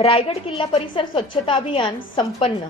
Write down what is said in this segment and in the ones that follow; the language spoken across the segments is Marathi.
रायगड किल्ला परिसर स्वच्छता अभियान संपन्न।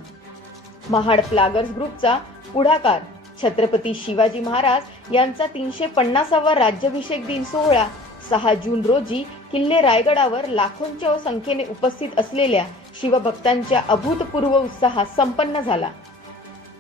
महाड प्लागर्स ग्रुपचा पुढाकार छत्रपती शिवाजी महाराज यांचा 350वा राज्याभिषेक दिन सोहळा 6 जून रोजी किल्ले रायगडावर लाखोंच्या संख्येने उपस्थित असलेल्या शिवभक्तांच्या अभूतपूर्व उत्साहात संपन्न झाला।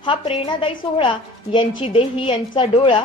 हा प्रेरणादायी सोहळा यांची देही यांचा डोळा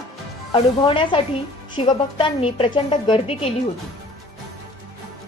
अनुभवण्यासाठी शिवभक्तांनी प्रचंड गर्दी केली होती।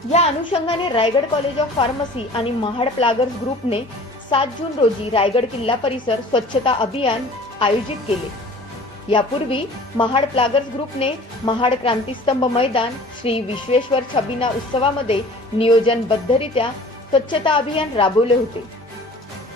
या अनुषंगाने रायगड कॉलेज ऑफ फार्मसी आणि महाड प्लागर्स ग्रुपने 7 जून रोजी रायगड किल्ला परिसर स्वच्छता अभियान आयोजित केले। यापूर्वी महाड प्लागर्स ग्रुपने महाड क्रांतिस्तंभ मैदान श्री विश्वेश्वर छबिना उत्सवामध्ये नियोजनबद्धरित्या स्वच्छता अभियान राबवले होते।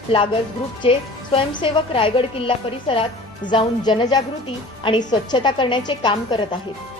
प्लागर्स ग्रुपचे स्वयंसेवक रायगड किल्ला परिसरात जाऊन जनजागृती आणि स्वच्छता करण्याचे काम करत आहेत।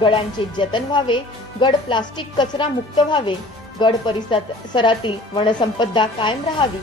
गडांचे जतन व्हावे, गड प्लास्टिक कचरा मुक्त व्हावे, गड परिसरातील वनसंपदा कायम राहावी,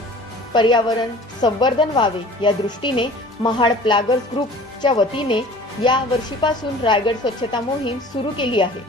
पर्यावरण संवर्धन व्हावे या दृष्टीने महाड प्लागर्स ग्रुपच्या वतीने या वर्षीपासून रायगड स्वच्छता मोहीम सुरू केली आहे।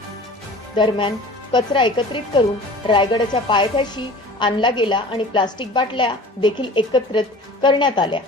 दरम्यान कचरा एकत्रित करून रायगडाच्या पायथ्याशी आणला गेला आणि प्लास्टिक बाटल्या देखील एकत्रित करण्यात आल्या।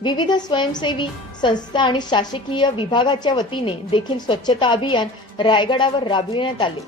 विविध स्वयंसेवी संस्था आणि शासकीय विभागाच्या वतीने देखील स्वच्छता अभियान रायगडावर राबविण्यात आले।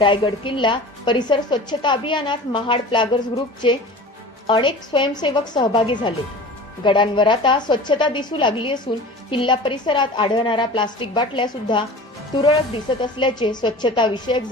रायगड किल्ला परिसर स्वच्छता अभियानात महाड प्लागर्स ग्रुपचे अनेक स्वयंसेवक सहभागी झाले। गडांवर आता स्वच्छता दिसू लागली असून किल्ला परिसरात आढळणाऱ्या प्लास्टिक बाटल्या सुद्धा तुरळक दिसत असल्याचे स्वच्छता विषयक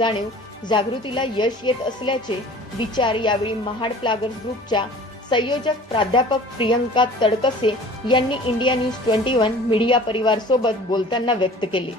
जागृतीला यश येत असल्याचे विचार यावेळी महाड प्लागर्स ग्रुपच्या संयोजक प्राध्यापक प्रियंका तडकसे यांनी इंडिया न्यूज 21 मीडिया परिवार सोबत बोलताना व्यक्त केले।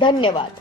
धन्यवाद।